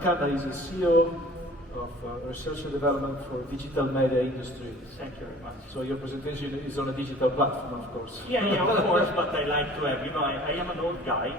Makanda is the CEO of Research and Development for Digital Media Industry. Thank you very much. So your presentation is on a digital platform, of course. Yeah, of course, but I like to have, I am an old guy,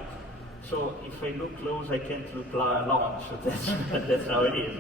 so if I look close, I can't look long, so that's how it is.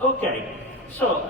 Okay, so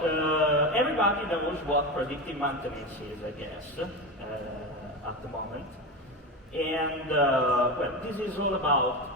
everybody knows what predictive maintenance is, I guess, at the moment. And, well, this is all about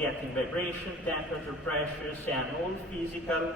getting vibration, temperature, pressures, and all physical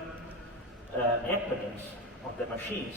happenings on the machines,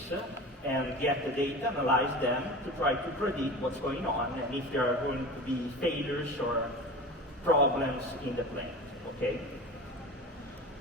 and get the data, analyze them to try to predict what's going on, and if there are going to be failures or problems in the plant, okay?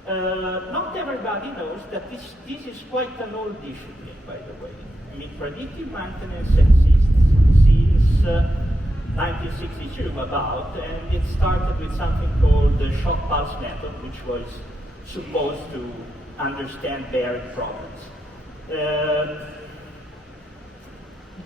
Not everybody knows that this is quite an old discipline, by the way. I mean, predictive maintenance exists since 1962 about, and it started with something called the shock pulse method, which was supposed to understand bearing problems.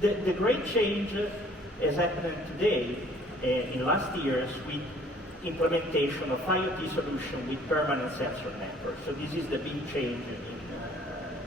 The great change is happening today in last years with implementation of IoT solution with permanent sensor network. So this is the big change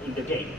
in the game.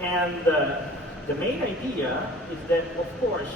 And the main idea is that, of course,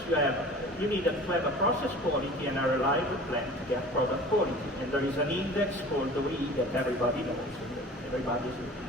you need to have a process quality and a reliable plant to get product quality. And there is an index called the OE that everybody knows, and everybody is looking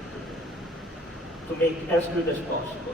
to make as good as possible.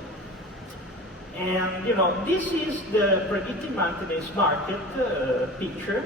And this is the predictive maintenance market picture.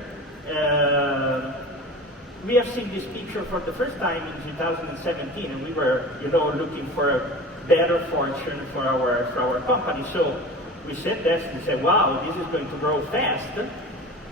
We have seen this picture for the first time in 2017, and we were, looking for a better fortune for our company. So we said this and said, wow, this is going to grow fast.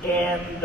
And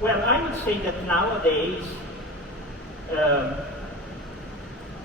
well, I would say that nowadays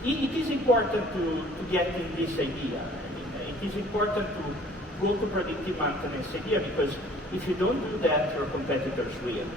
it is important to get in this idea. I mean, it is important to go to predictive maintenance idea, because if you don't do that, your competitors will.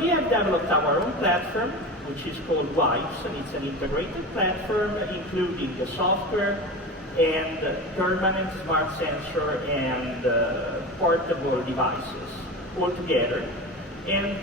We have developed our own platform, which is called WIPES, and it's an integrated platform including the software and permanent smart sensor and portable devices all together. And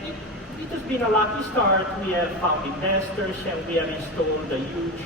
it has been a lucky start. We have found investors, and we have installed a huge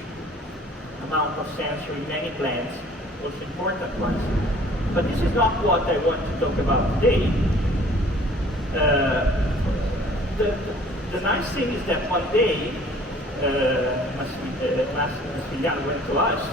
amount of sensor in many plants, also important ones. But this is not what I want to talk about today. The nice thing is that one day, Massimiliano went to us,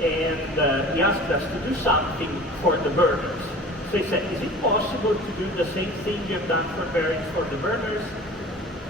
and he asked us to do something for the burners. So he said, is it possible to do the same thing you've done for bearings for the burners?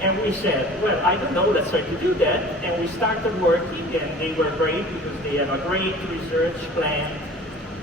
And we said, well, I don't know, let's try to do that. And we started working, and they were great because they have a great research plant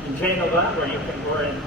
in Genova where you can go and,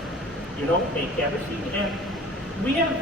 make everything. And we have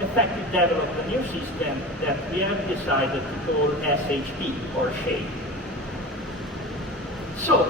effectively developed a new system that we have decided to call SHP, or SHAPE. So,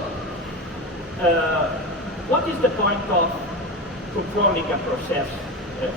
what is the point of controlling a process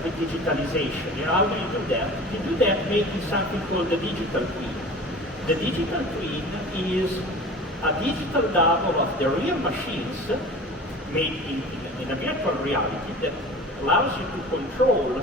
with digitalization? How do you do that? You do that making something called the digital twin. The digital twin is a digital double of the real machines made in a virtual reality that allows you to control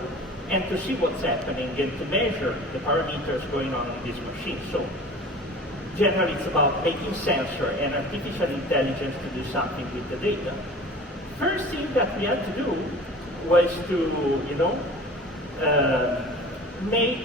and to see what's happening and to measure the parameters going on in this machine. So generally it's about making sensor and artificial intelligence to do something with the data. First thing that we had to do was to, make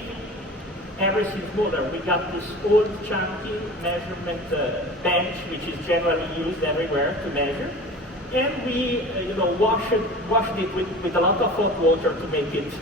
everything smaller. We got this old chunky measurement bench, which is generally used everywhere to measure. And we, washed it with a lot of hot water to make it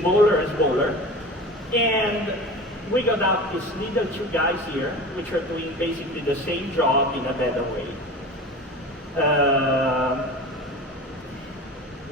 smaller and smaller. And we got out these little two guys here, which are doing basically the same job in a better way.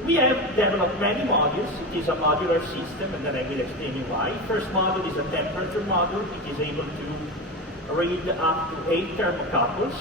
We have developed many modules. It is a modular system, and then I will explain you why. First module is a temperature module. It is able to read up to 8 thermocouples.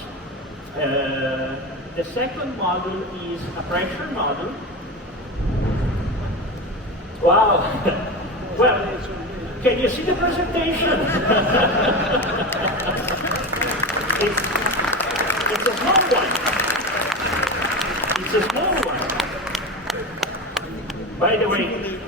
The second module is a pressure module. Wow! Well, can you see the presentation? It's a small one. It's a small one. By the way,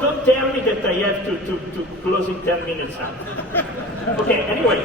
don't tell me that I have to close in 10 minutes now. Okay, anyway.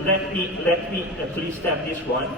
Let me at least have this one.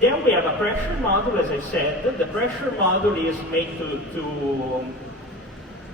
Then we have a pressure module, as I said. The pressure module is made to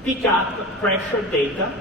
pick up pressure data.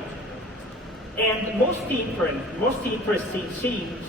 And most interesting things,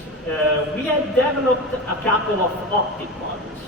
we have developed a couple of optic models.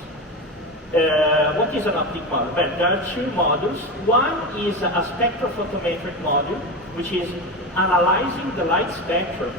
What is an optic model? Well, there are two models. One is a spectrophotometric module, which is analyzing the light spectrum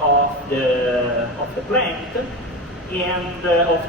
of the plant and of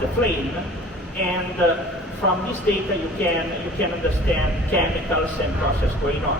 the flame, and from this data you can understand chemicals and process going on.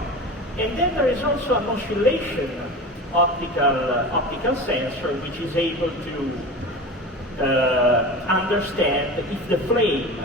And then there is also an oscillation optical sensor, which is able to understand if the flame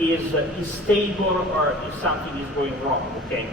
is stable or if something is going wrong. Okay.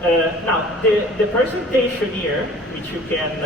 Now the presentation here, which you can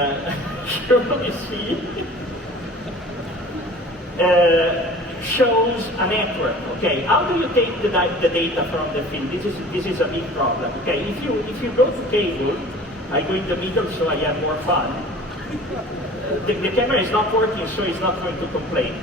surely see, shows a network. Okay, how do you take the data from the field? This is a big problem. Okay, if you go to cable, I go in the middle so I have more fun. The camera is not working, so it's not going to complain.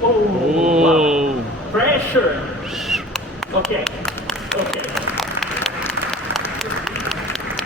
Wow, pressure. Okay.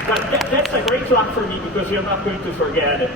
But that's a great luck for me because you're not going to forget it,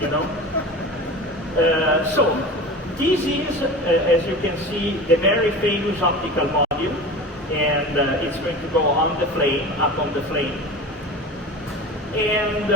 you know. So this is, as you can see, the very famous optical module, and it's going to go on the flame, up on the flame. And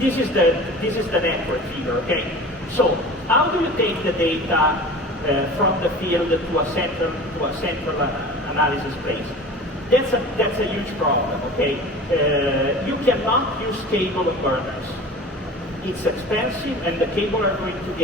this is the network figure. Okay. So how do you take the data from the field to a central analysis place? That's a huge problem. Okay. You cannot use cable and burners. It's expensive, and the cable are going to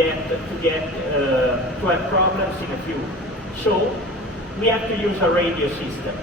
have problems in a few. So we have to use a radio system.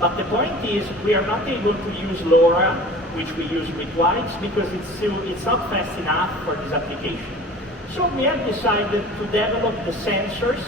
But the point is, we are not able to use LoRa, which we use with lights, because it's not fast enough for this application. So we have decided to develop the sensors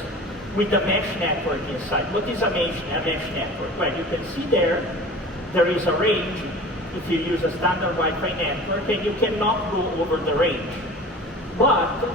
with a mesh network inside. What is a mesh network? Well, you can see there is a range if you use a standard Wi-Fi network, and you cannot go over the range. But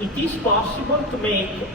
it is possible to make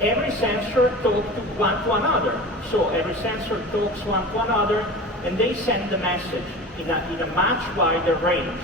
every sensor talk to one to another. So every sensor talks one to another, and they send the message in a much wider range.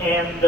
And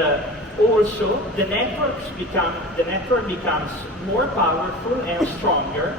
also, the network becomes more powerful and stronger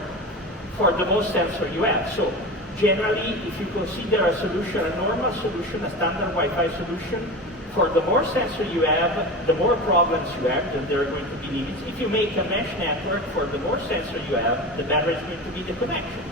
for the more sensor you have. So generally, if you consider a solution, a normal solution, a standard Wi-Fi solution, for the more sensor you have, the more problems you have, then there are going to be limits. If you make a mesh network, for the more sensor you have, the better is going to be the connection,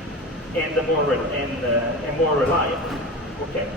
and the more more reliable. Okay.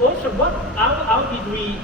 Also, how did we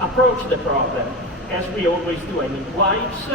approach the problem? As we always do. I mean, WIPES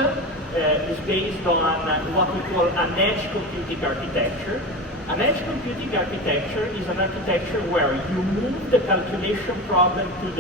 is based on what we call an edge computing architecture. An edge computing architecture is an architecture where you move the calculation problem to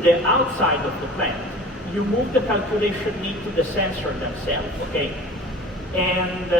the outside of the plant. You move the calculation need to the sensor themselves, okay? And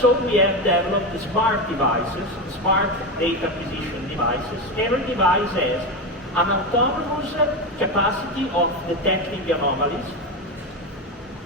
so we have developed smart devices, smart data acquisition devices. Every device has an autonomous capacity of detecting anomalies.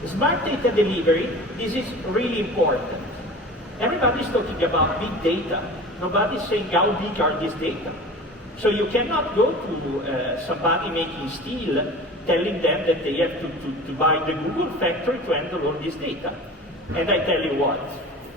Smart data delivery, this is really important. Everybody's talking about big data. Nobody's saying how big are these data. So you cannot go to somebody making steel telling them that they have to buy the Google factory to handle all this data. And I tell you what,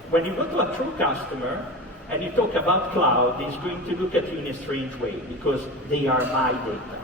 when you go to a true customer and you talk about cloud, he's going to look at you in a strange way because they are my data.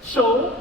So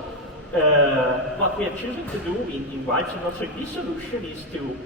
what we are choosing to do in WIPES and also in this solution is to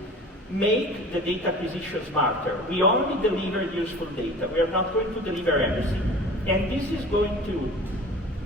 make the data acquisition smarter. We only deliver useful data. We are not going to deliver everything. And this is going to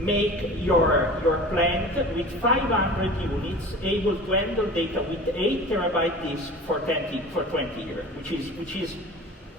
make your plant with 500 units able to handle data with 8 terabyte disk for 20 years, which is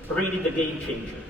really the game changer.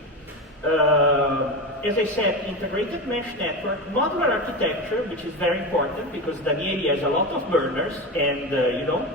As I said, integrated mesh network, modular architecture, which is very important because Daniele has a lot of burners, and you know,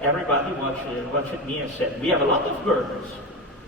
everybody watched me and said, we have a lot of burners.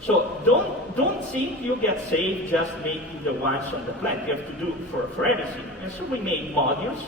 So don't think you get saved just making the ones on the plant. You have to do for everything. And so we made modules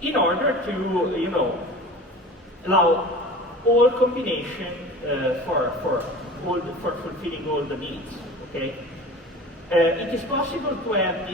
in order to, you know, allow all combination for fulfilling all the needs. Okay. It is possible to have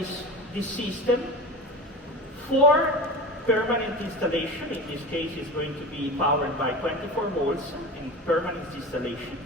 this system for permanent installation. In this case, it's going to be powered by 24 volts in permanent installation,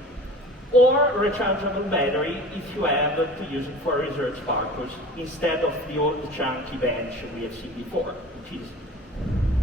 or rechargeable battery if you have to use it for research purpose instead of the old chunky bench we have seen before, which is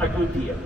a good deal.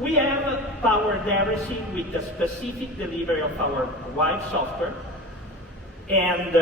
We have powered everything with a specific delivery of our wide software. And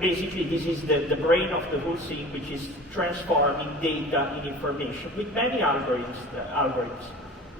basically, this is the brain of the whole thing, which is transforming data in information with many algorithms.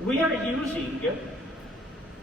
We are using,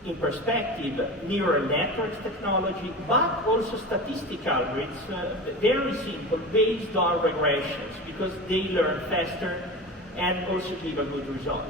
in perspective, neural networks technology, but also statistical algorithms, very simple, based on regressions, because they learn faster and also give a good result.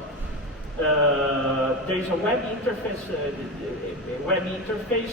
There is a web interface,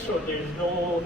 so there is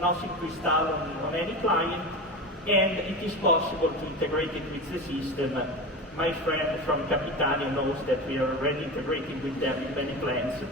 nothing to install on any client, and it is possible to integrate it with the system. My friend from Capitania knows that we are already integrating with them in many plants,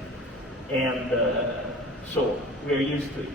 and so we are used to it.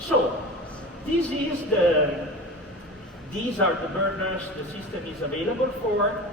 So these are the burners the system is available for.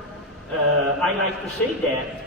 I like to say that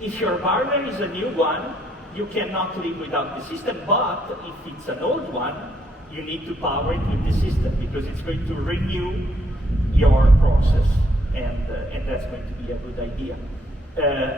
if your burner is a new one, you cannot live without the system, but if it's an old one, you need to power it with the system because it's going to renew your process, and that's going to be a good idea.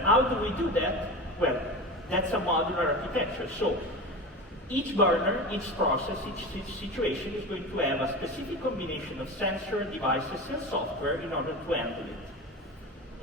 How do we do that? Well, that's a modular architecture. So each burner, each process, each situation is going to have a specific combination of sensor, devices, and software in order to handle it.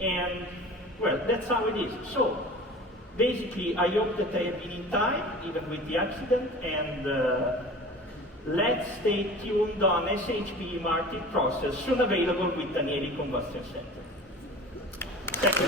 And, well, that's how it is. So, basically, I hope that I have been in time, even with the accident, and let's stay tuned on SHP market process, soon available with Daniele Combustion Center. Thank you.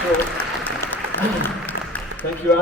So, thank you,